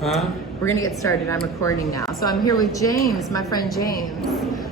Huh? We're gonna get started. I'm recording now. So I'm here with James, my friend James.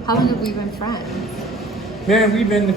How long have we been friends? Man, we've been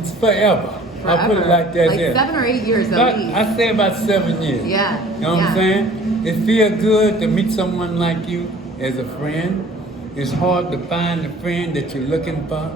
it's forever. I'll put it like that. Like yeah. 7 or 8 years at least. I say about 7 years. Yeah. You know what I'm saying? It feels good to meet someone like you as a friend. It's hard to find the friend that you're looking for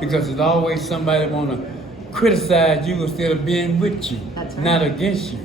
because there's always somebody want to criticize you instead of being with you, That's right. not against you.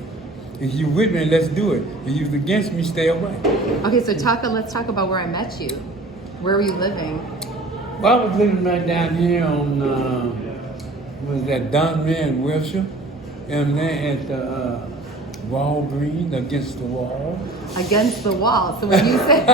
If you're with me, let's do it. If you're against me, stay away. Okay, so let's talk about where I met you. Where were you living? Well, I was living right down here on, was that Dunman in Wilshire? And then at Walgreens, against the wall. Against the wall. So when you say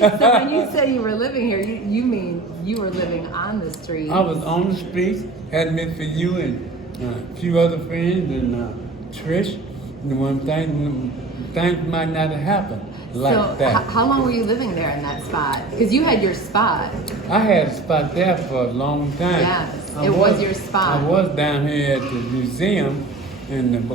so when you say you were living here, you mean you were living on the street? I was on the streets, had met for you and a few other friends and Trish. And one thing, things might not have happened like so that. How long were you living there in that spot? Because you had your spot. I had a spot there for a long time. Yes, it was your spot. I was down here at the museum, and the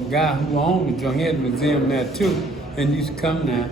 guy who owned the joint, he had a museum there too, and he used to come now.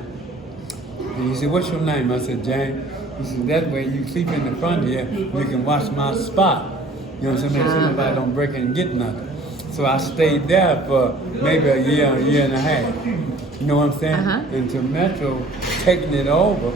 And he said, "What's your name?" I said, "James." He said, "That way you sleep in the front here, you can watch my spot. You know what I'm saying? So nobody don't break in and get nothing." So I stayed there for maybe a year and a half. You know what I'm saying? Until Metro taking it over,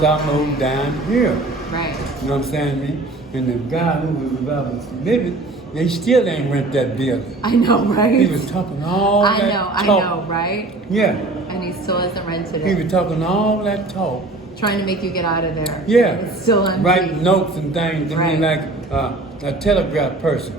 so I moved down here. Right. You know what I'm saying to me? And the guy who was about to living, they still ain't rent that building. I know, right? He was talking all that talk. I know, right? Yeah. And he still hasn't rented He it. was talking all that talk. Trying to make you get out of there. Yeah. It's still empty. Writing notes and things to me like a telegraph person.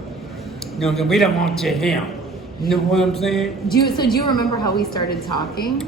You know what I'm saying? We don't want you here. You know what I'm saying? Do you remember how we started talking?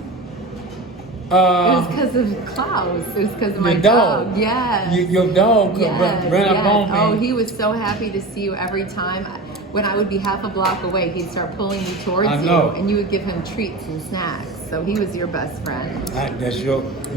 It was because of Klaus. It was because of my dog. Yeah. Your dog ran up on me. Oh, he was so happy to see you every time. When I would be half a block away, he'd start pulling you towards you, and you would give him treats and snacks. So he was your best friend. That's he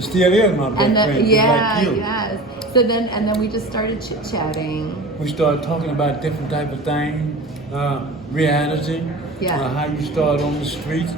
still is my best friend. Yeah, like you. yes. So then we just started chit-chatting. We started talking about different type of things, reality, how you start on the streets.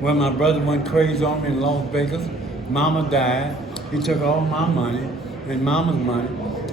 When my brother went crazy on me in Las Vegas, Mama died. He took all my money and Mama's money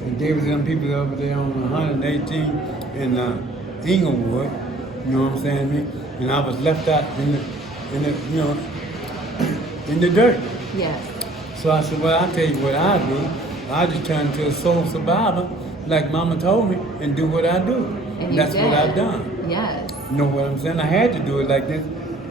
and gave it to them people over there on 118 in Inglewood. You know what I'm saying to me? And I was left out in the dirt. Yes. So I said, well, I'll tell you what I do. I just turn into a soul survivor, like Mama told me, and do what I do. And that's what I've done. Yes. You know what I'm saying? I had to do it like this,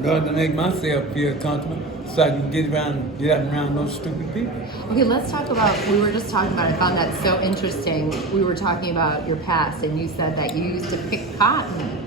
God, to make myself feel comfortable, so I can get out and around those stupid people. Okay, let's talk about. We were just talking about. I found that so interesting. We were talking about your past, and you said that you used to pick cotton.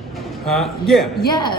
Yeah. Yes.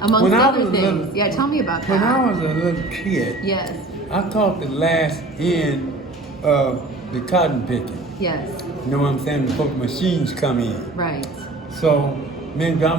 Amongst other things. Yeah, tell me about that. When I was a little kid, yes, I caught the last end of the cotton picking. Yes. You know what I'm saying? Before the machines come in. Right. So me and my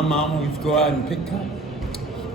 mama used to go out and pick cotton.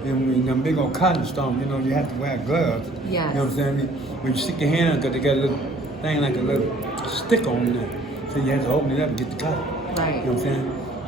And when them big old cotton stomps, you have to wear gloves. Yes. You know what I'm saying? When you stick your hand in, because they got a little thing like a little stick on there. So you have to open it up and get the cotton. Right. You know what I'm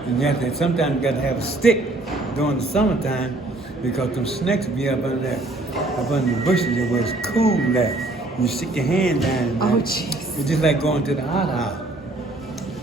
saying? And sometimes you got to have a stick during the summertime because them snakes be up under the bushes where it's cool there. You stick your hand down in there. Oh, jeez. It's just like going to the hot house.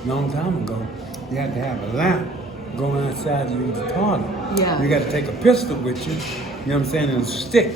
Long time ago, you had to have a lamp going outside to use the toilet. Yeah. You got to take a pistol with you, you know what I'm saying, and a stick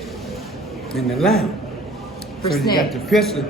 in the lamp. For so snakes. You got the pistol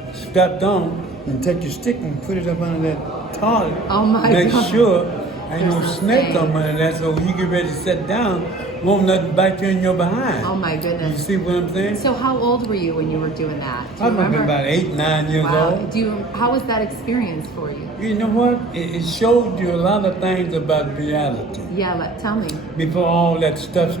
strapped on and take your stick and put it up under that toilet. Oh my God. Make sure ain't no There's a snake snake. on under that, so when you get ready to sit down, won't nothing bite you in your behind. Oh my goodness. You see what I'm saying? So how old were you when you were doing that? Do I you must have been remember? about 8, 9 years old. How was that experience for you? You know what? It showed you a lot of things about reality. Yeah, tell me. Before all that stuff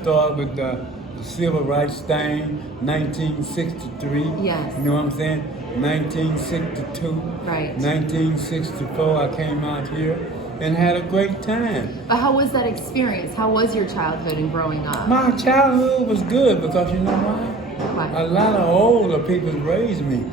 started with the civil rights thing, 1963. Yes. You know what I'm saying? 1962. Right. 1964, I came out here and had a great time. But how was that experience? How was your childhood and growing up? My childhood was good because you know why? What? A lot of older people raised me.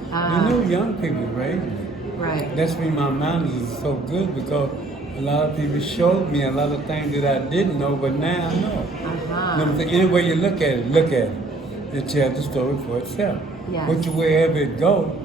Young people raised me. Right. That's why my manners is so good because a lot of people showed me a lot of things that I didn't know, but now I know. You know what I'm saying? Any way you look at it, look at it. it tells the story for itself. Yes. Which wherever it go,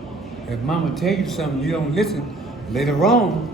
if mama tell you something, you don't listen, later on,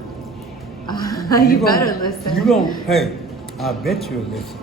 you better listen. You gon' hey, I bet you'll listen.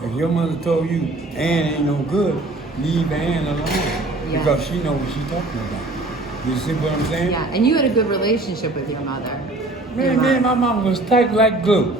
If your mother told you Ann ain't no good, leave Ann alone. Yeah. Because she know what she's talking about. You see what I'm saying? Yeah, and you had a good relationship with your mother. Man, me and my mama was tight like glue.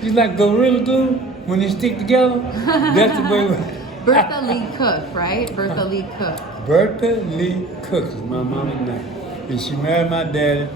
She's like Gorilla Glue when they stick together. That's the way. Bertha Lee Cook, right? Bertha Lee Cook. Bertha Lee Cook is my mama's name. And she married my daddy,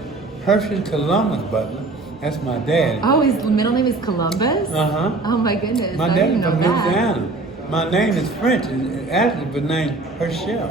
Hershey Columbus Butler. That's my daddy. Oh, his middle name is Columbus? Uh-huh. Oh my goodness. My I daddy didn't know from that. Louisiana. My name is French, and actually the name Herschel.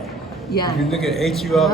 Yeah. If you look at Hurschell.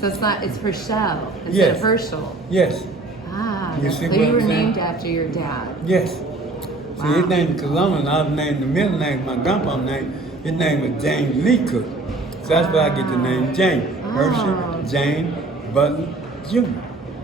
So it's Herschel instead Yes. of Herschel. Yes. Ah, You see so what you I'm were saying? named after your dad. Yes. Wow. See, his name is Columbus, and I was named the middle name, my grandpa's name. His name was James Lee Cook. So that's where I get the name James. Herschel James Butler Jr.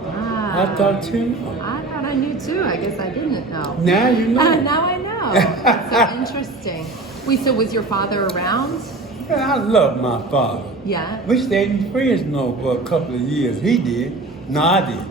Wow. I thought you knew. I thought I knew too. I guess I didn't know. Now you know. Now I know. That's so interesting. Wait, so was your father around? Yeah, I love my father. Yeah. We stayed in Fresno for a couple of years. He did. No, I did.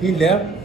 He left.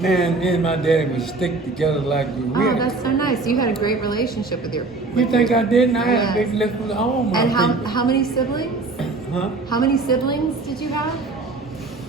Man, me and my daddy would stick together like we Oh, that's so nice. You had a great relationship with your. You think I didn't? I had Yes. a big list with all my And people. how many siblings? Huh? How many siblings did you have?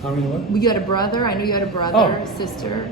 How many what? You had a brother. I know you had a brother, Oh. sister.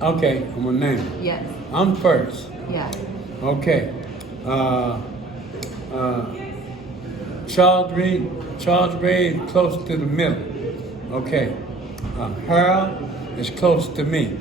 Okay, I'm gonna name it. Yes. I'm first. Yes. Okay. Charles Reed is close to the middle. Okay. Harold is close to me.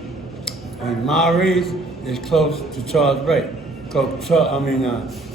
And Maurice is close to Charles Ray.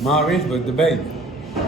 Maurice was the baby.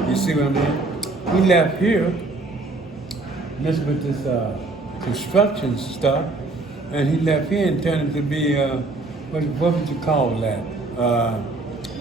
You see what I mean? He left here, messed with this construction stuff, and he left here and turned to be, what would you call that?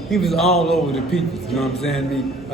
He was all over the people, you know what I'm saying?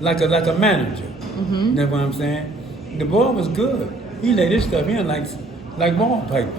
Like a manager. Mm-hmm. That's what I'm saying? The boy was good. He laid his stuff in like wallpaper.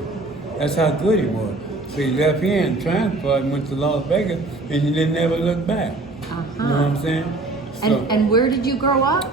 That's how good he was. So he left here and transferred and went to Las Vegas, and he didn't ever look back. Uh-huh. You know what I'm saying? So, And where did you grow up?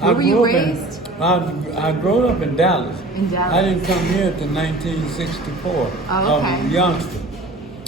Where were you raised? I grew up in Dallas. In Dallas. I didn't come here till 1964. Oh, okay. I was a youngster.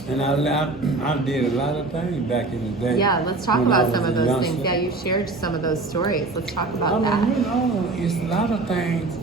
And I did a lot of things back in the day. Yeah, let's talk when I about was some a of those youngster. things. Yeah, you shared some of those stories. Let's talk about I that. mean, you know, it's a lot of things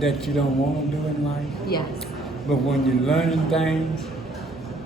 that you don't want to do in life. Yes. But when you're learning things,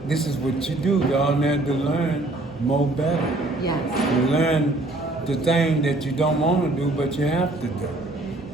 this is what you do. You're on there to learn more better. Yes. You learn the thing that you don't want to do, but you have to do.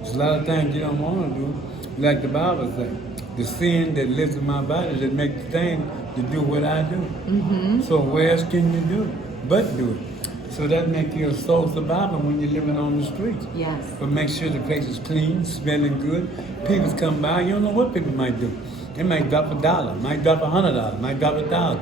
There's a lot of things you don't want to do, like the Bible says. The sin that lives in my body that makes the thing to do what I do. Mm-hmm. So where else can you do but do it? So that makes you a soul survivor when you're living on the streets. Yes. But make sure the place is clean, smelling good. People come by, you don't know what people might do. They might drop $1, might drop $100, might drop $1,000.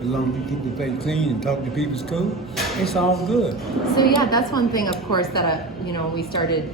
As long as you keep the place clean and talk to people's cool, it's all good. So yeah, that's one thing, of course, that we started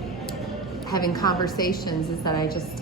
having conversations is that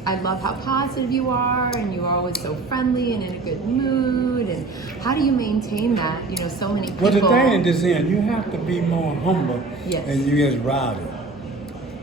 I love how positive you are, and you are always so friendly and in a good mood. And how do you maintain that? So many people. Well, the thing is, you have to be more humble, Yes. and you get rowdy.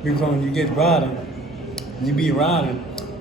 Because when you get rowdy,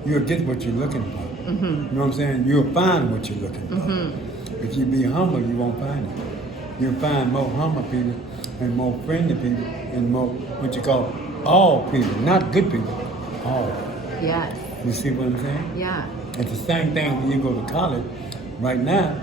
you'll get what you're looking for. Mm-hmm. You know what I'm saying? You'll find what you're looking for. Mm-hmm. If you be humble, you won't find it. You'll find more humble people and more friendly people and more what you call all people, not good people, all. Yes. You see what I'm saying? Yeah. It's the same thing when you go to college. Right now,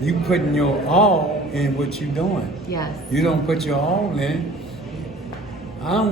you putting your all in what you're doing. Yes. You don't put your all in. I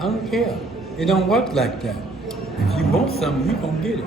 don't care. It don't work like that. If you want something, you're gonna get it.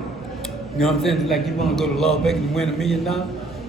You know what I'm saying? Like you want to go to Las Vegas and win $1 million.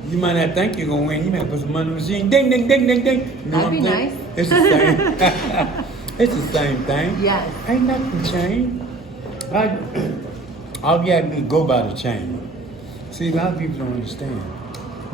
You might not think you're gonna win. You might put some money in the machine. Ding, ding, ding, ding, ding. You know That'd be what I'm saying? nice. It's the same. It's the same thing. Yes. Ain't nothing changed. All you have to do is go by the change. See, a lot of people don't understand.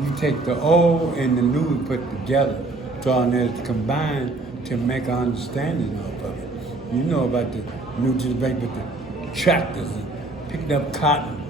You take the old and the new and put together, trying to combine to make an understanding of it. You know about the new generation with the tractors and picking up cotton,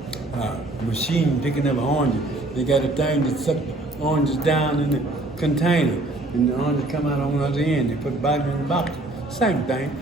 machine picking up oranges. They got a thing that suck the oranges down in the container. and the orange come out on the other end. They put bottom in the box. Same thing,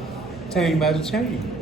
chain by the chain.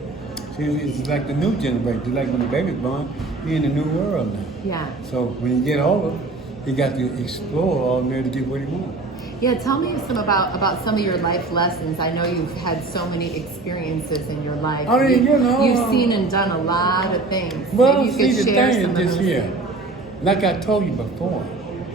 See, it's like the new generation. It's like when the baby's born, you're in a new world now. Yeah. So when you get older, you got to explore all there to get what you want. Yeah, tell me some about some of your life lessons. I know you've had so many experiences in your life. I mean, you've seen and done a lot of things. Well, Maybe you see, could the share thing some is of this those here, things. like I told you before,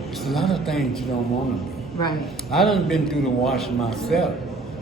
there's a lot of things you don't want to do. Right. I done been through the wash myself,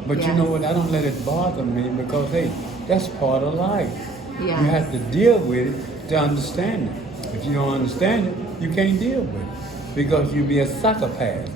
but you Yes. know what? I don't let it bother me because, hey, that's part of life. Yes. You have to deal with it to understand it. If you don't understand it, you can't deal with it because you'll be a psychopath.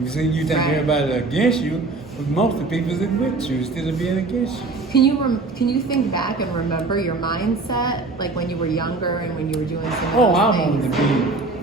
You see, you think Right. everybody's against you, but most of the people is with you instead of being against you. Can you think back and remember your mindset, like when you were younger and when you were doing some of Oh, those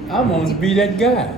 I wanted to be that guy.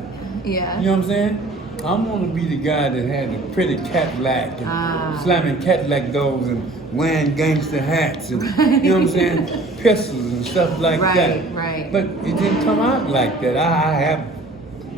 Yeah. You know what I'm saying? I want to be the guy that had the pretty Cadillac and slamming Cadillac doors and wearing gangster hats and, you know what I'm saying, pistols and stuff like that. Right. But it didn't come out like that. I have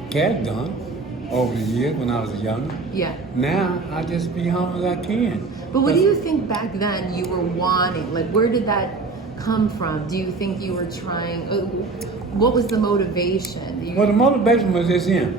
cat done over the years when I was younger. Yeah. Now, I just be humble as I can. But what do you think back then you were wanting? Like, where did that come from? Do you think you were trying? What was the motivation? Well, the motivation was this here.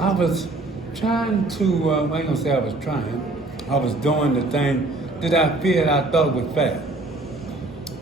I was trying to, I ain't gonna say I was trying. I was doing the thing that I thought was fair.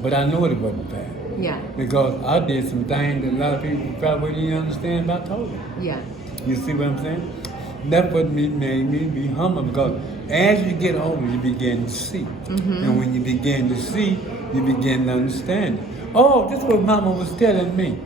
But I knew it wasn't fair. Yeah. Because I did some things that a lot of people probably didn't understand, but I told them. Yeah. You see what I'm saying? That's what made me be humble, because as you get older, you begin to see. Mm-hmm. And when you begin to see, you begin to understand it. Oh, this is what Mama was telling me.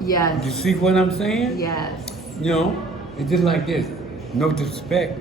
Yes. You see what I'm saying? Yes. You know, it's just like this. No disrespect.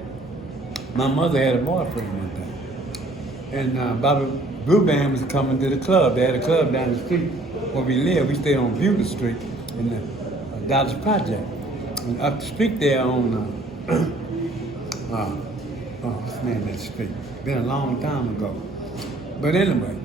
My mother had a boyfriend one time. And Bobby Blvd was coming to the club. They had a club down the street where we lived. We stayed on Blvd Street in the Dallas Project. And up the street there on, what's the name of that street? Been a long time ago. But anyway,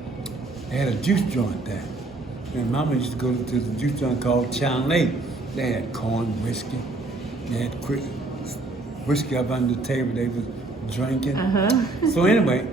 they had a juice joint there. And Mama used to go to the juice joint called Chow Lake. They had corn, whiskey. They had whiskey up under the table they was drinking. So anyway,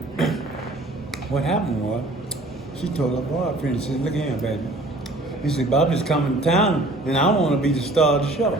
what happened was, she told her boyfriend, she said, look here, baby. He said, Bobby's coming to town and I want to be the star of the show.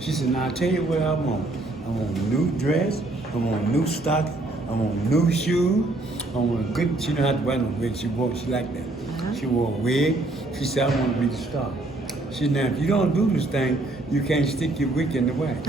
She said, now I'll tell you what I want. I want a new dress, I want new stockings, I want new shoes, I want a good, she didn't have to wear no wig, she liked that. She wore a wig, she said, I want to be the star. She said, now if you don't do this thing, you can't stick your wig in the wax.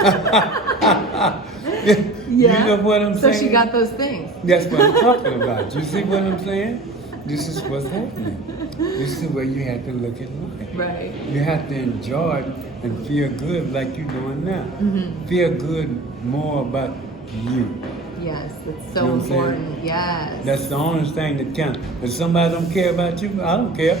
You know what I'm saying? So she got those things. That's what I'm talking about. You see what I'm saying? This is what's happening. This is where you have to look at life. Right. You have to enjoy it and feel good like you're doing now. Mm-hmm. Feel good more about you. Yes, it's You so know what I'm saying? important. Yes. That's the only thing that counts. If somebody don't care about you, I don't care.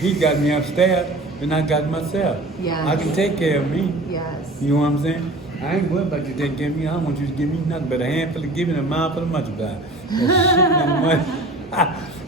He got me upstairs and I got myself. Yes. I can take care of me. Yes. You know what I'm saying? I ain't worried about you taking care of me. I don't want you to give me nothing but a handful of giving and a mouthful of multiply.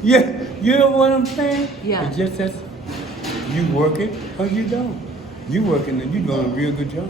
Yeah, you know what I'm saying? Yeah. It's just that you work it or you don't. You working and you doing a real good job.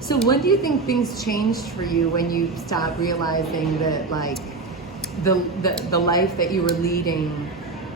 So when do you think things changed for you when you stopped realizing that like the life that you were leading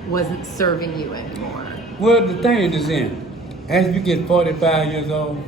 wasn't serving you anymore? Well, the thing is in, as you get 45 years old,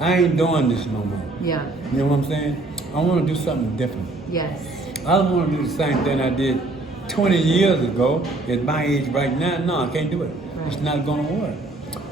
I ain't doing this no more. Yeah. You know what I'm saying? I want to do something different. Yes. I don't want to do the same thing I did 20 years ago at my age right now. No, I can't do it. Right. It's not going to work.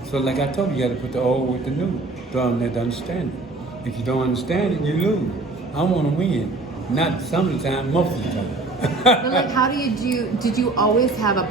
So like I told you, you got to put the old with the new. So I'm there to understand it. If you don't understand it, you lose. I want to win. Not some of the time, most of the time. But like, how did you always have a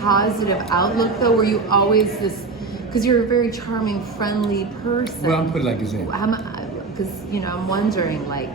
positive outlook though? Were you always this, because you're a very charming, friendly person. Well, I'm put it like this in. Because, I'm wondering like.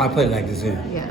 I put it like this in. Yeah.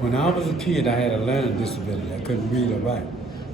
When I was a kid, I had a learning disability. I couldn't read or write.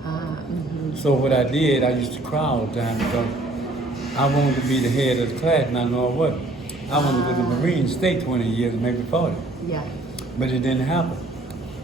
Mm-hmm. So what I did, I used to cry all the time because I wanted to be the head of the class and I know I wasn't. I wanted to go to the Marine State 20 years, maybe 40. Yeah. But it didn't happen.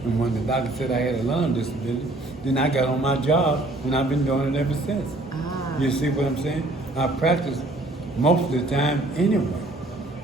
And when the doctor said I had a learning disability, then I got on my job and I've been doing it ever since. You see what I'm saying? I practice most of the time anyway.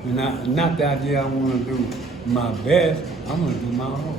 And not the idea I want to do my best, I'm going to do my own.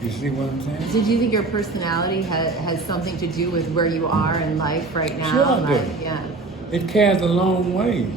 You see what I'm saying? So do you think your personality has something to do with where you are in life right now? Sure I do. Like, yeah. It carries a long way.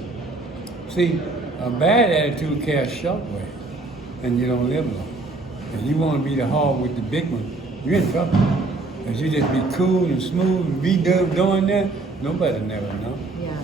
See, a bad attitude carries short way, and you don't live long. If you want to be the hog with the big one, you're in trouble. If you just be cool and smooth and be doing that, nobody never know. Yeah.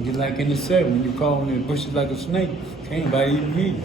You're like in the service, when you call in the bushes like a snake, can't nobody even hear you.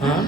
Huh?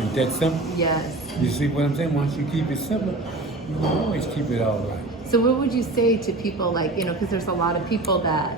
Ain't that simple? Yes. You see what I'm saying? Once you keep it simple, you will always keep it all right. So what would you say to people like, because there's a lot of people that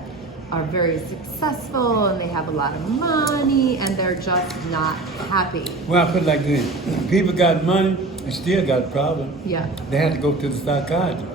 are very successful and they have a lot of money and they're just not happy. Well, I put it like this. People got money and still got a problem. Yeah. They have to go to the psychiatrist.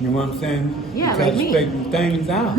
You know what I'm saying? Yeah, to try like to me. straighten things out.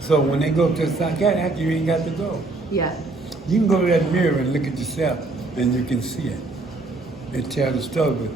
So when they go to the psychiatrist, you ain't got to go. Yeah. You can go to that mirror and look at yourself and you can see it. It tells the story, but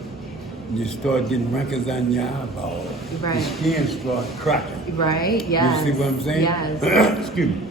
you start getting wrinkles on your eyeball. Right. Your skin starts cracking. Right, yes. You see what I'm saying? Yes. Excuse me.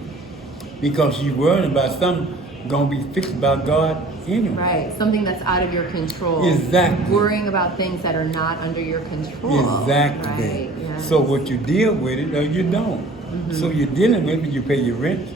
Because you're worrying about something going to be fixed by God anyway. Right, something that's out of your control. Exactly. Worrying about things that are not under your control. Exactly. Right, yes. So what you deal with it or you don't. So you're dealing with it, you pay your rent,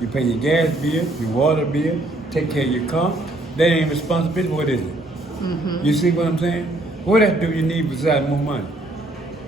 you pay your gas bill, your water bill, take care of your car. That ain't responsibility. What is it? You see what I'm saying? What else do you need besides more money?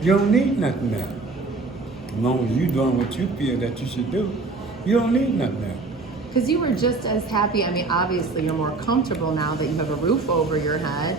You don't need nothing else. As long as you're doing what you feel that you should do, you don't need nothing else. Because you were just as happy. I mean, obviously you're more comfortable now that you have a roof over your head,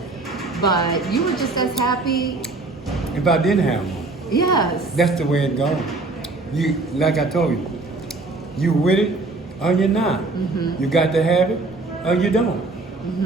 but you were just as happy. If I didn't have one, Yes. that's the way it goes. You, like I told you, you with it or you're not. You got to have it or you don't.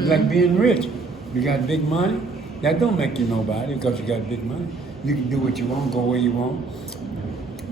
Like being rich. You got big money, that don't make you nobody because you got big money. You can do what you want, go where you want.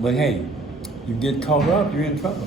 But hey, you get caught up, you're in trouble.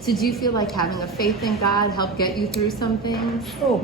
So do you feel like having a faith in God helped get you through some things? So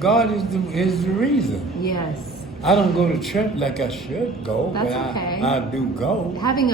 God is the reason. Yes. I don't go to church like I should go, That's but okay. I do go. Having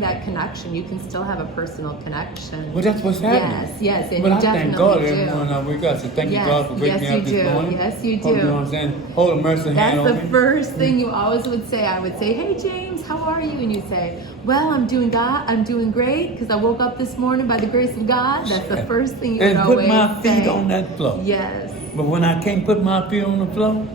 that connection, you can still have a personal connection. Well, that's what's happening. Yes, and But you I thank definitely God do. every morning I wake up. So thank you, Yes, God, for waking yes, me up you this do. morning. Yes, you Oh, you do. know what I'm saying? Hold a mercy hand That's on the me. first thing you always would say. I would say, "Hey James, how are you?" And you say, "Well, I'm doing great because I woke up this morning by the grace of God." That's the first thing you would And always put my feet say. on that floor. Yes. But when I can't put my feet on the floor,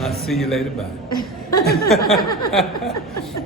I'll see you later, bye.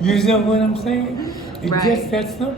You know what I'm saying? It's Right. just that simple.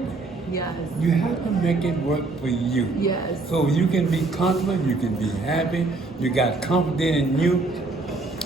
Yes. You have to make it work for you. Yes. So you can be comfortable, you can be happy, you got confidence in you.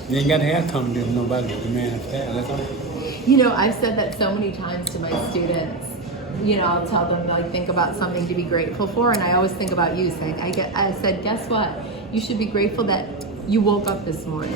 You ain't got to have confidence in nobody but the man that's that's all. I've said that so many times to my students. I'll tell them, like, think about something to be grateful for, and I always think about you, saying, I said, guess what? You should be grateful that you woke up this morning.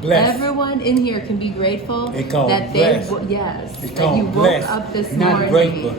Blessed. Everyone in here can be grateful It's called that blessed. Yes, It's that called you woke blessed. up this Not morning. grateful.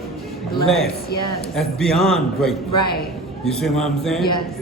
Blessed. Yes. That's beyond grateful. Right. You see what I'm saying? Yes.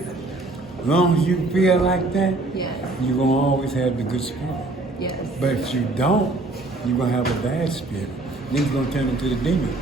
As long as you feel like that, Yes. you're going to always have the good spirit. Yes. But if you don't, you're going to have a bad spirit. Then you're going to turn into the demon.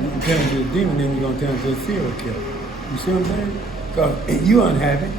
You can turn into the demon, then you're going to turn into a serial killer. You see what I'm saying? Because you're unhappy.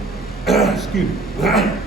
Excuse me.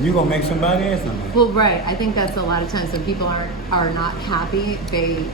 You're going to make somebody else unhappy. Well, right. I think that's a lot of times when people are not happy, they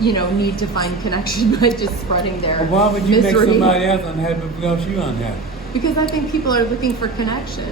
need to find connection by just spreading their Well, why would you misery. make somebody else unhappy because you're unhappy? Because I think people are looking for connection,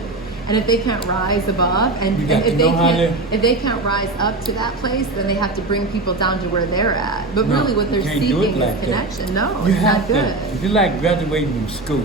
and if they can't rise above, and You got to if know how to- if they can't rise up to that place, then they have to bring people down to where they're at. But No, really, what they're you can't do it seeking like is that. connection. No, You it's have not to. good. If you're like graduating from school,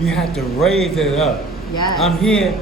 you have to raise it up. Yes. I'm here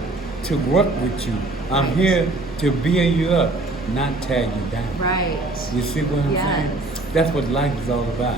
to work with you. I'm Right. here to build you up, not tear you down. Right. You see what I'm Yes. saying? That's what life is all about.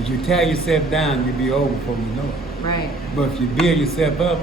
If you tear yourself down, you'll be old before you know it. Right. But if you build yourself up,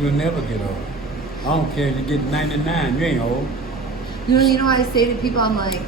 you'll never get old. I don't care if you get 99, you ain't old. You know, I say to people, I'm like,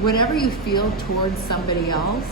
whatever you feel towards somebody else,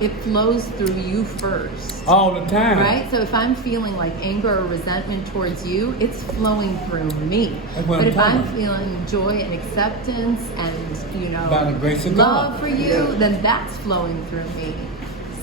it flows through you first. All the time. Right? So if I'm feeling like anger or resentment towards you, it's flowing through me. That's what But I'm if talking I'm about. feeling joy and acceptance and, By the grace of love God. for you, then that's flowing through me.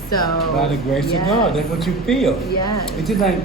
So by the grace of God, that's what you feel. Yes. It's just like,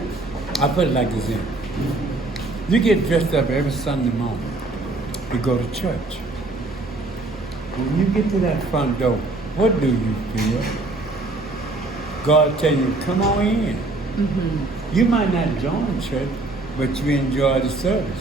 I put it like this in. You get dressed up every Sunday morning to go to church. When you get to that front door, what do you feel? God tell you, come on in. Mm-hmm. You might not join church, but you enjoy the service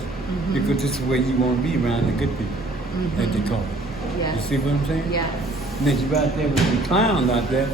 because this is where you want to be around the good people, as they call it. Yes. You see what I'm saying? Yes. And then you out there with some clowns out there,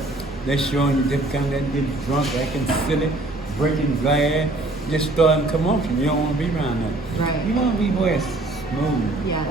they're showing you different kind of getting drunk, acting silly, breaking glass, just starting commotion. You don't want to be around that. Right. You want to be where it's smooth, Yes.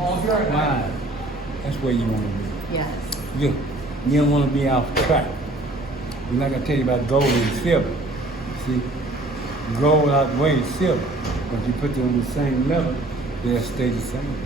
quiet. That's where you want to be. Yes. You don't want to be off track. Like I tell you about gold and silver. See, gold outweighs silver, but you put them on the same level, they'll stay the same.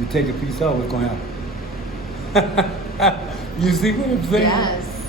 You take a piece off, what's going to happen? You see what I'm saying? Yes.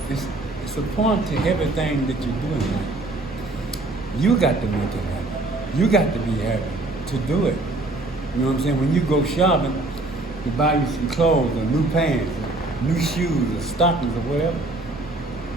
It's a point to everything that you're doing in life. You got to make it happen. You got to be happy to do it. You know what I'm saying? When you go shopping, to buy you some clothes or new pants, or new shoes or stockings or whatever,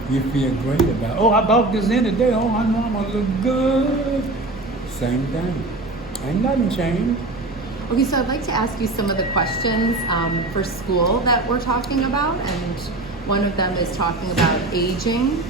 you feel great about it. Oh, I bought this in today. Oh, I know I'm going to look good. Same thing. Ain't nothing changed. Okay, so I'd like to ask you some of the questions for school that we're talking about, and one of them is talking about aging.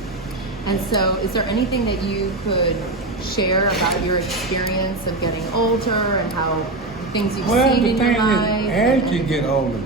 And so is there anything that you could share about your experience of getting older and how things you've seen in your life? As you get older,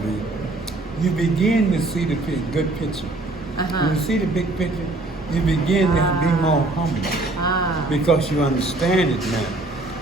you begin to see the good picture. When you see the big picture, you begin to be more humble because you understand it now.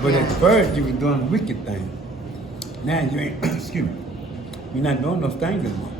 But at first, you were doing wicked things. Now you ain't, excuse me, you're not doing those things anymore.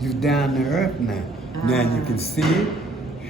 You're down to earth now. Now you can see it,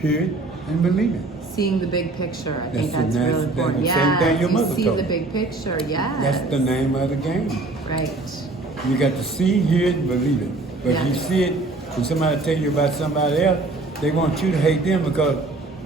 hear it, and believe it. Seeing the big picture, I think that's the really important. the same thing your mother you see told the me. big picture, yes. That's the name of the game. Right. You got to see, hear it, believe it. But if you see it, when somebody tell you about somebody else, they want you to hate them because,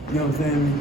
you know what I'm saying?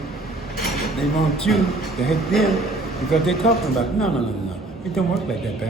They want you to hate them because they're talking about it. No. It don't work like that, pal.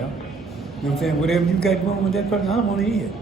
You know what I'm saying? Whatever you got going with that person, I don't want to hear it.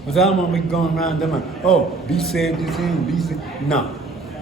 Because I don't want to be going around them like, oh, be said this and be said. No.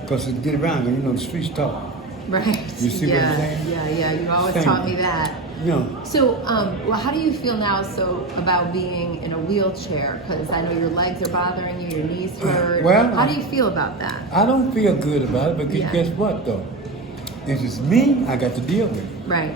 Because to get around, you know, the streets talk. Right. You see what I'm saying? Yeah. You always Same. taught me that. No. So, well, how do you feel now about being in a wheelchair? Because I know your legs are bothering you, your knees hurt. Well, how do you feel about that? I don't feel good about it because guess what, though? If it's me, I got to deal with it. Right.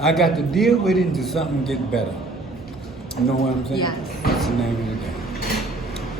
I got to deal with it until something gets better. You know what I'm saying? Yes. That's the name of the game.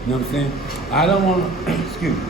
You know what I'm saying? I don't want to, excuse me.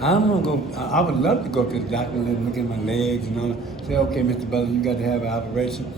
I don't want to go, I would love to go to the doctor and look at my legs and all that. Say, okay, Mr. Butler, you got to have an operation.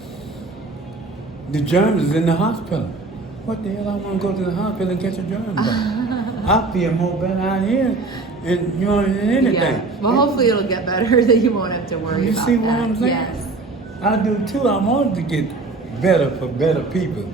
The germ is in the hospital. What the hell I want to go to the hospital and catch a germ? I feel more better out here and, you know, than anything. Yeah. Well, hopefully it'll get better that you won't have to worry You about see that. what I'm saying? Yes. I do too. I want to get better for better people.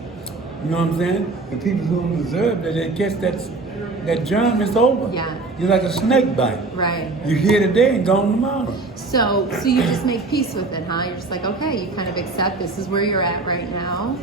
You know what I'm saying? The people who don't deserve that, they catch that germ, it's over. Yeah. You're like a snake bite. Right. You're here today and gone tomorrow. So you just make peace with it, huh? You're just like, okay, you kind of accept this is where you're at right now.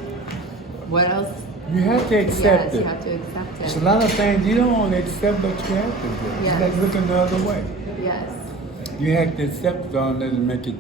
What else? You have to accept Yes, it. you have to accept it. It's a lot of things you don't want to accept, but you have to do. Yes. It's like looking the other way. Yes. You have to accept it all that make it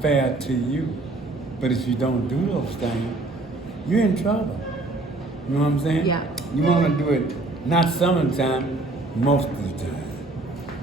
fair to you. But if you don't do those things, you're in trouble. You know what I'm saying? Yeah. You want to do it not some of the time, most of the time.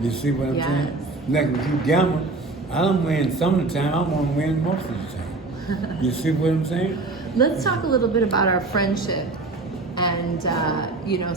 You see what I'm saying? Like if you gamble, I don't win some of the time, I want to win most of the time. You see what I'm saying? Let's talk a little bit about our friendship. And,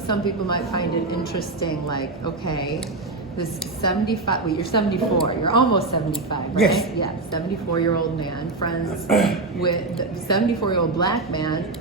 some people might find it interesting, like, okay, this 75, wait, you're 74, you're almost 75, right? Yes. Yeah, 74-year-old man, friends with the 74-year-old black man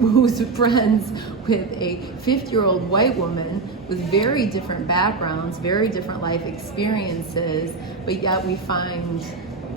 who's friends with a 50-year-old white woman with very different backgrounds, very different life experiences, but yet we find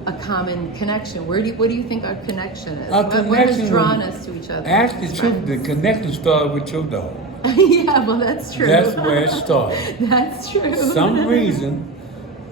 a common connection. What do you think our connection is? What has drawn us to each other? Actually, the connection started with your dog. Yeah, well, that's true. That's where it started. That's true. Some reason,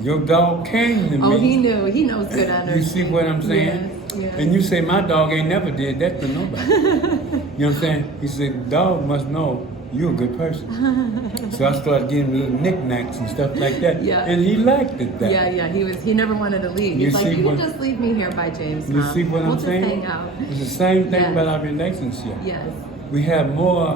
your dog came to me. Oh, he knew. He knows good energy. You see what I'm saying? Yes. And you say, my dog ain't never did that to nobody. You know what I'm saying? He said, dog must know you're a good person. So I started getting little knickknacks and stuff like that. Yeah. And he liked it that. Yeah. He never wanted to leave. He's like, you can just leave me here by James. You Mom. see what we'll I'm saying? Just hang out. It's the same thing Yes. about our relationship. Yes. We have more,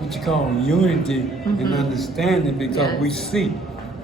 what you call unity and understanding because Yes. we see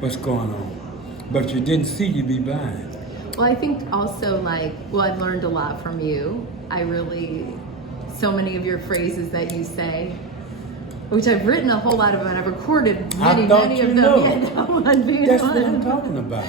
what's going on. But you didn't see, you be blind. Well, I think also I've learned a lot from you. So many of your phrases that you say, which I've written a whole lot of, and I've recorded many of them. That's what I'm talking about.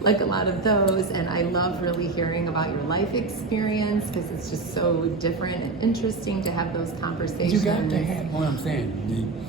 Like a lot of those, and I love really hearing about your life experience because it's just so different and interesting to have those conversations. You got to have what I'm saying.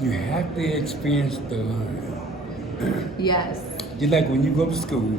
You have to experience to learn. Yes. Just like when you go to school,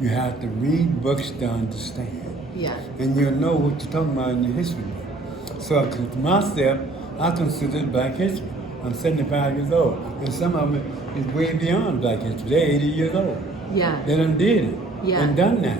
you have to read books to understand. Yeah. And you'll know what you're talking about in your history book. So to myself, I consider it Black history. I'm 75 years old. And some of it is way beyond Black history. They're 80 years old. Yeah. They done did it. Yeah. And done that.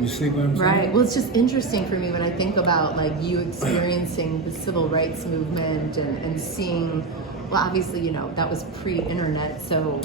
You see what I'm saying? Right. Well, it's just interesting for me when I think about you experiencing the civil rights movement and seeing, well, obviously, that was pre-internet, so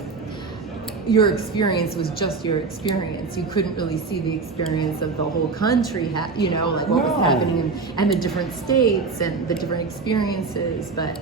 your experience was just your experience. You couldn't really see the experience of the whole country, what was happening and the different states and the different experiences. But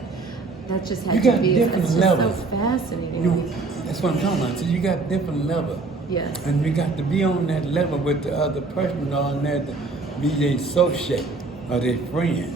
that just had to be, it's just levels. so fascinating. That's what I'm talking about. So you got different levels. Yes. And we got to be on that level with the other person on there to be their associate or their friend,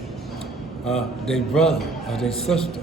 their brother or their sister.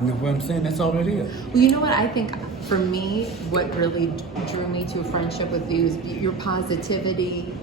You know what I'm saying? That's all it is. Well, you know what I think for me, what really drew me to a friendship with you is your positivity.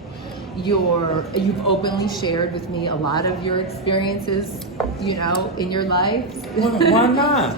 You've openly shared with me a lot of your experiences, in your life. Why not?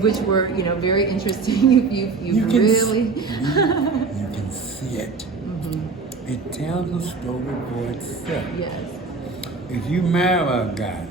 Which were, very interesting. You really. You can see it. Mm-hmm. It tells a story for itself. Yes. If you marry a guy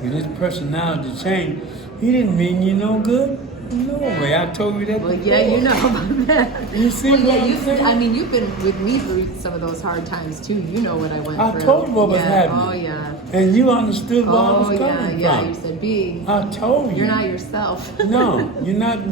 and his personality changed, he didn't mean you no good. No way. I told you that Well, before. yeah, you know about that. You see what I'm saying? You've been with me through some of those hard times too. You know what I went through. I told you what was happening. Oh, yeah. And you understood where I was coming from. Yeah, you said, B. I told you. You're not yourself. No, you're not,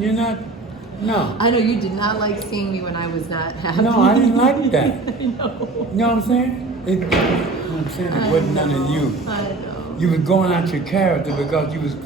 no. I know you did not like seeing me when I was not happy. No, I didn't like that. I know. You know what I'm saying? It wasn't none of you. I know. You was going out your character because you was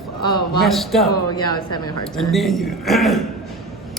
messed up. Oh, yeah, I was having a hard time. And then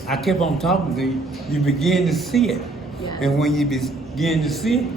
I kept on talking to you. You begin to see it. Yes. And when you begin to see it,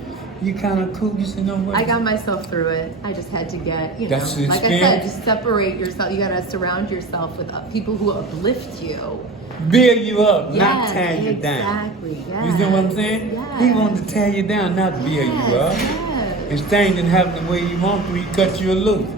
you kind of cool. You said, no, what? I got myself through it. I just had to get, That's the like I experience. said, just separate yourself. You got to surround yourself with people who uplift you. Build you up, Yes, not tear you down. Exactly. You see what I'm saying? Yes. He wanted to tear you down, not build you up. Yes. If things didn't happen the way you want to, he cut you loose.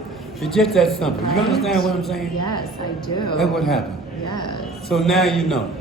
It's just that simple. You Right. understand what I'm saying? Yes, I do. That's what happened. Yes. So now you know.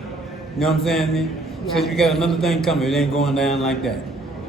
You know what I'm saying? So Yes. you got another thing coming. It ain't going down like that.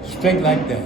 Straight like that.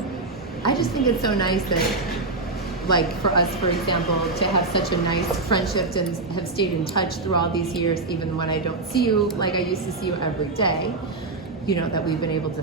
I just think it's so nice that, for us, for example, to have such a nice friendship and have stayed in touch through all these years, even when I don't see you like I used to see you every day, that we've been able to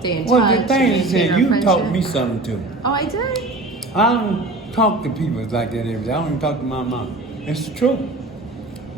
stay in touch. Well, the thing and is maintain that our you friendship. taught me something too. Oh, I did? I don't talk to people like that every day. I don't even talk to my mom. It's the truth.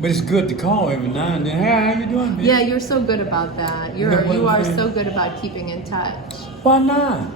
But it's good to call every now and then. Hey, how you doing, baby? Yeah, you're so good about that. You know what I'm are saying? so good about keeping in touch. Why not?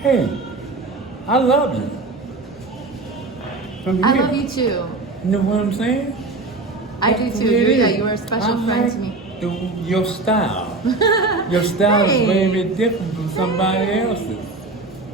Hey, I love you. From I here. love you too. You know what I'm saying? I do That's too. what it is. You are a special I friend like to me. Your style. Your style is very different from somebody else's.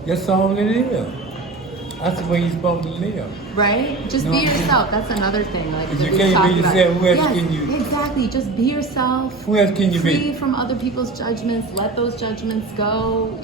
That's all it is. That's the way you're supposed to live. Right? Just No, be I mean- yourself. That's another thing. If that you we can't talked be about. yourself, who else Yes, can you- Exactly. Just be yourself. Who else can you be? Free from other people's judgments. Let those judgments go.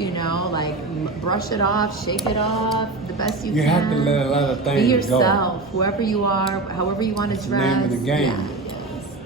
Brush it off, shake it off the best you You can. have to let a lot of things Be go. yourself, whoever you are, however you want to That's the dress. name of the game.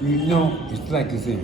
Yeah. You know, it's like this here.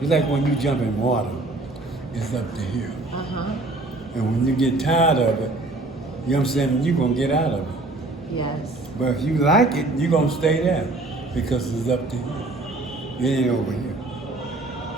It's like when you jump in water, it's up to here. Uh-huh. And when you get tired of it, you know what I'm saying, you're going to get out of it. Yes. But if you like it, you're going to stay there because it's up to you. It ain't over here.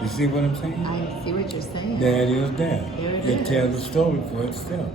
You see what I'm saying? I see what you're saying. There it is there. There it It is. tells a story for itself.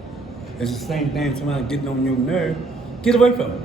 It's the same thing, somebody getting on your nerve, Get away from it.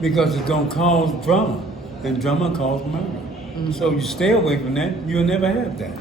Because it's going to cause drama. And drama causes murder. Mm-hmm. So you stay away from that, you'll never have that.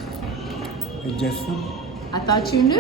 It's just simple. I thought you knew.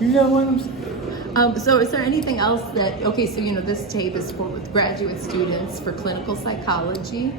You know what I'm saying? So is there anything else that, okay, so this tape is for with graduate students for clinical psychology.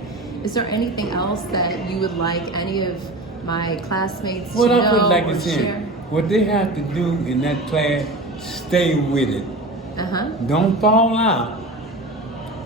Is there anything else that you would like any of my classmates to know I would like or to say, share? what they have to do in that class, stay with it. Uh-huh. Don't fall out.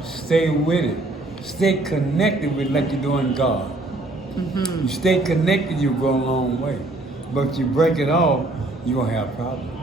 Stay with it. Stay connected with like you're doing God. Mm-hmm. You stay connected, you go a long way. But you break it off, you're going to have problems.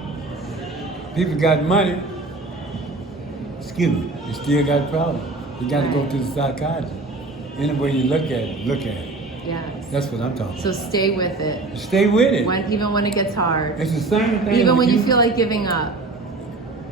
People got money, excuse me, they still got problems. You got to go to the psychiatrist. Any way you look at it, look at it. Yes. That's what I'm talking So stay with it. about. Stay with it. Even when it gets hard. It's the same thing. Even when you feel like giving up.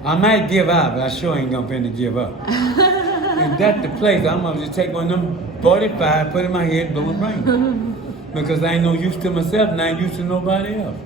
I might give up, but I sure ain't going to give up. If that's the place, I'm going to just take one of them 45, put it in my head, blow my brain. Because I ain't no use to myself and I ain't used to nobody else.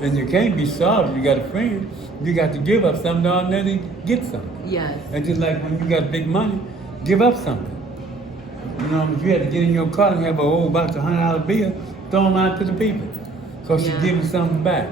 And you can't be sorry if you got a friend. You got to give up something or another to get something. Yes. And just like when you got big money, give up something. You know, if you had to get in your car and have a whole box of $100 bill, throw them out to the people. Because you're giving something back.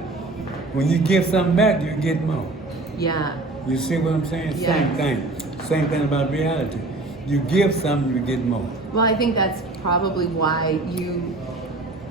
When you give something back, you get more. Yeah. You see what I'm saying? Yes. Same thing. Same thing about reality. You give something, you get more. Well, I think that's probably why you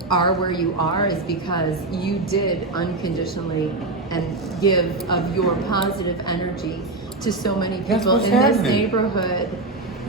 are where you are, is because you did unconditionally and give of your positive energy to so many people in this neighborhood.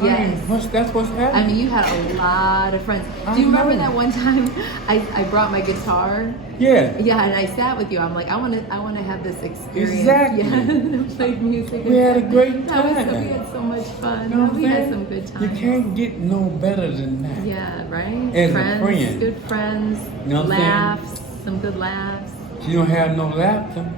Yes. That's what's happening. I mean, you had a lot of friends. Do you remember that one time I brought my guitar? Yeah. Yeah, and I sat with you. I'm like, I want to have this experience. Exactly. Yeah, and played music. We had a great time. We had so much fun. You know what We I'm had saying? some good times. You can't get no better than that. Yeah, right? As a friends, friend. good friends, You know what I'm laughs, some good laughs. If you don't have no laughter,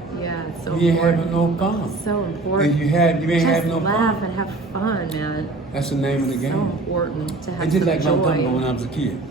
Yeah, it's so you ain't important. having no fun. So important. If you ain't Just having no laugh fun. and have fun, man. That's the name of the game. So important to have It's just some like long time ago joy. when I was a kid.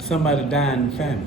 Somebody died in the family.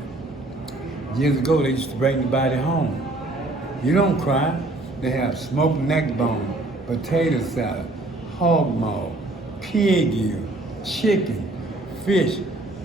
Years ago, they used to bring the body home. You don't cry. They have smoked neck bone, potato salad, hog maw, pig ear, chicken, fish,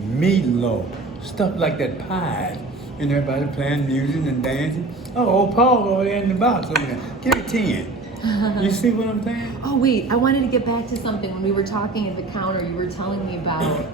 meatloaf, stuff like that, pies. And everybody playing music and dancing. Oh, old Paul over there in the box over there. Give me 10. You see what I'm saying? Oh wait, I wanted to get back to something. When we were talking at the counter, you were telling me about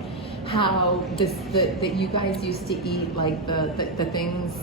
how that you guys used to eat like the things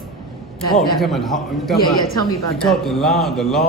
that. Oh, you're talking about. Yeah, tell me about that. You talked the law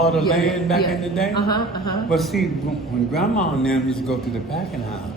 of the land back yeah. in the day? Uh-huh. But see, when Grandma and them used to go to the packing house,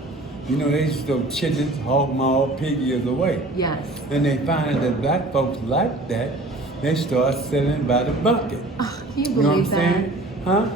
you know, they used to throw chickens, hog maw, pig ears away. Yes. And they find that black folks like that, they start selling by the bucket. Oh, can you You know what I'm believe that? saying? Huh?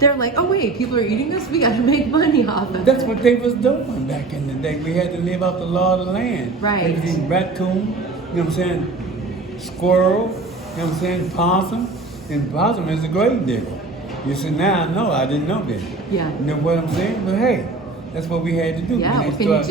They're like, oh wait, people are eating this. We got to make money off of That's it. what they was doing back in the day. We had to live off the law of the land. Right. They was eating raccoon, you know what I'm saying? Squirrel, you know what I'm saying? Possum. And possum is a grave digger. You see, now I know, I didn't know that. Yeah. You know what I'm saying? But hey, that's what we had to do. Yeah, When what they can you start-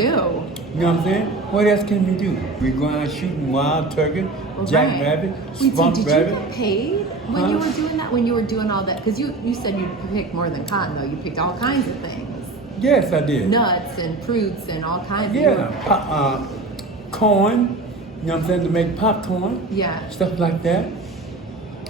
do? You know what I'm saying? What else can we do? We go out shooting wild turkey, Well, jackrabbit, Wait, so skunk did rabbit. you get paid when you Huh? were doing that? When you were doing all that? Because you said you picked more than cotton, though. You picked all kinds of things. Yes, I did. Nuts and fruits and all kinds of Yeah, corn, you know what I'm saying, to make popcorn, Yeah. stuff like that.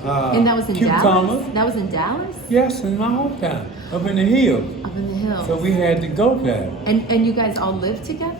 And that was in cucumbers. Dallas? That was in Dallas? Yes, in my hometown, up in the hills. Up in the hills. So we had to go there. And you guys all lived together?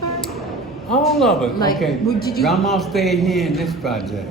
All of it. Like, okay. did you- Grandma stayed here in this project.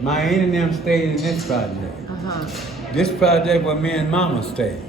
My aunt and them stayed in this project. Uh-huh. This project where me and Mama stayed.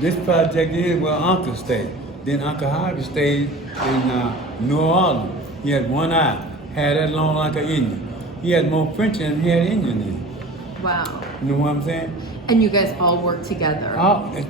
This project is where Uncle stayed. Then Uncle Harvey stayed in New Orleans. He had one eye, had that long like an Indian. He had more French than he had Indian in it. Wow. You know what I'm saying? And you guys all worked together?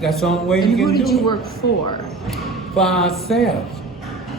That's the only way And you who can do did you it. work for? For ourselves,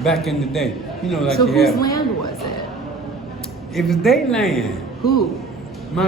back in the day. You know, like So you whose have. land was it? It was their land. Who? My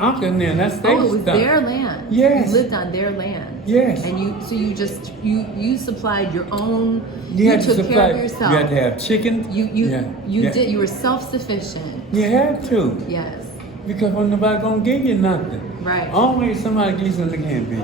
uncle and them, that's their Oh, it was stuff. their land. Yes. You lived on their land. Yes. And you supplied your own. You had to took supply. care of yourself. You had to have chicken. You were self-sufficient. You had to. Yes. Because when nobody gonna give you nothing. Right. Only if somebody gives something can be.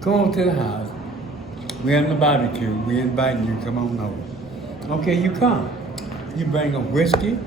Come on to the house. We're having a barbecue. We're inviting you. Come on over. Okay, you come. You bring a whiskey,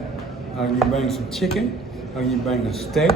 or you bring some chicken, or you bring a steak,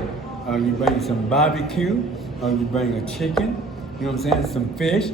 or you bring some barbecue, or you bring a chicken, you know what I'm saying, some fish,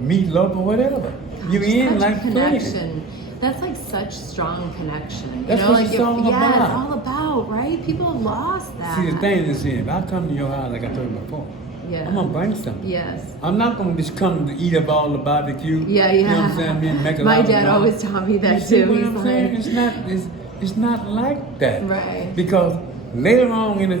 meatloaf, or whatever. You in Such like a connection. That's like such strong connection. That's you know, what like it's all yeah, about. it's all about, right? People have lost that. See, the thing is, if I come to your house, like I told you before, Yeah. I'm going to bring something. Yes. I'm not going to just come to eat up all the barbecue. Yeah, You know what yeah. I'm saying? I mean, make a My lot of dad money. always taught me that You see too. what He's I'm saying? like, It's not like that. Right. Because later on in the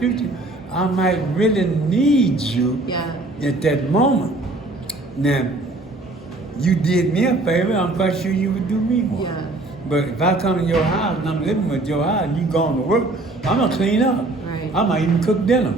future, I might really need you yeah, at that moment. Now, you did me a favor, I'm quite sure you would do me one. yeah, But if I come to your house and I'm living with your house and you going to work, I'm going to clean up. Right. I might even cook dinner.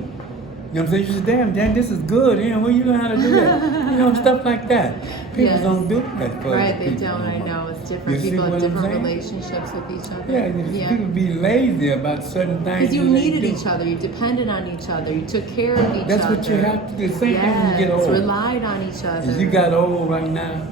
You know what I'm saying? You say, damn, this is good. You know, where you learn how to do that? You know, stuff like that. People Yes. don't do that for right. other They people don't. no I more. know it's You different. see People have what I'm different saying? relationships with each other. Yeah, people be lazy about certain things. Because you that they needed do. each other, you depended on each other, you took care of each That's other. what you have to do. Same thing when you get Yes, old. relied on each other. If you got old right now,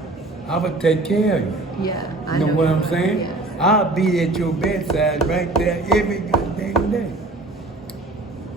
I would take care of you. Yeah, I You know what I'm that. saying? Yes. I'll be at your bedside right there every goddamn day.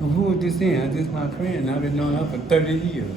And who is this in? This is my friend. I've been knowing her for 30 years.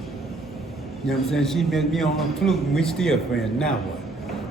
You know what I'm saying? She met me on a flute and we still friends. Now what?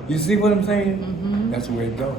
You see what I'm saying? Mm-hmm. That's where it goes.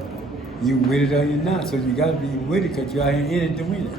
You with it or you're not. So you got to be with it because you're out here in it to win it.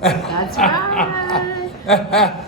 That's right.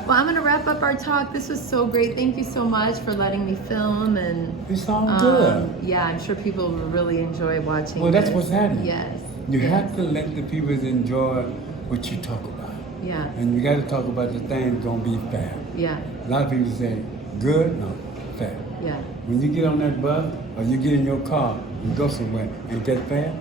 Well, I'm going to wrap up our talk. This was so great. Thank you so much for letting me film. And It's all good. yeah, I'm sure people will really enjoy watching. Well, that's this. what's happening. Yes. You yes. have to let the people enjoy what you talk about. Yeah. And you got to talk about the things going to be fair. Yeah. A lot of people say, good, no, fair. Yeah. When you get on that bus or you get in your car and go somewhere, ain't that fair?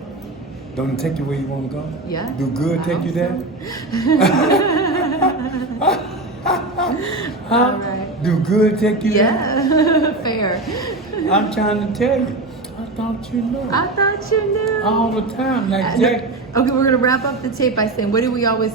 Don't it take you where you want to go? Yeah. Do good I take you hope there? Huh? All right. Do good take you Yeah. Fair. there? I'm trying to tell you. I thought you knew. I thought you knew. All the time, like Jack. Okay, we're gonna wrap up the tape by saying, what do you always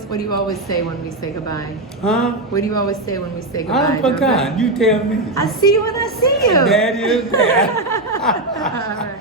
say when we say goodbye? Huh? What do you always say when we say goodbye? I forgot. You tell me. I see you when I see you. Daddy is there. All right.